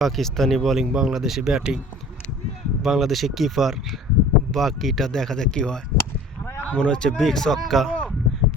Pakistani bowling, Bangladeshi batting, Bangladeshi keeper. বাকিটা দেখা যাক কি হয়। মনে হচ্ছে বিগ ছক্কা।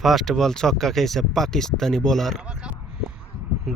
ফার্স্ট বল ছক্কা খেয়েছে পাকিস্তানি বোলার।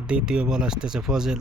দ্বিতীয় বল আসতেছে ফজল।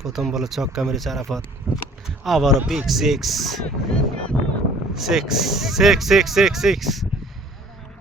প্রথম বলে ছক্কা মেরেছে আরাফাত। আবারও big six. Six six six six six.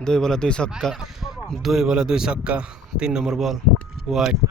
2 বলে 2 ছক্কা। 2 বলে 2 ছক্কা। 3 নম্বর বল ওয়াইড।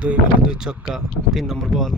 2 বলে 2 ছক্কা। 3 নম্বর বল।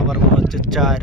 আবার মনে হচ্ছে 4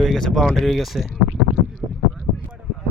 হয়ে গেছে, বাউন্ডারি হয়ে গেছে।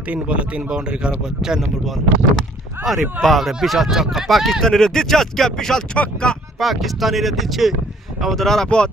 3 বলে 3 বাউন্ডারি খারাপ। 4 নম্বর বল। আরে বাপরে, বিশাল ছক্কা পাকিস্তানিরা দিচ্ছে আজকে। বিশাল ছক্কা পাকিস্তানিরা দিচ্ছে আমাদের আরাফাত।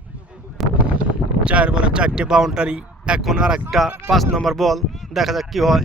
4 বলে 4টে বাউন্ডারি। এখন আর একটা 5 নম্বর বল, দেখা যাক কি হয়।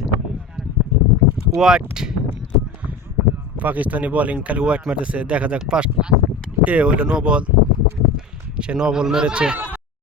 ওয়াইড। পাকিস্তানি বোলিং খালি ওয়াইড মারতেছে, দেখা যাক। 5 হইলো no ball. Say no ball মেরেছে।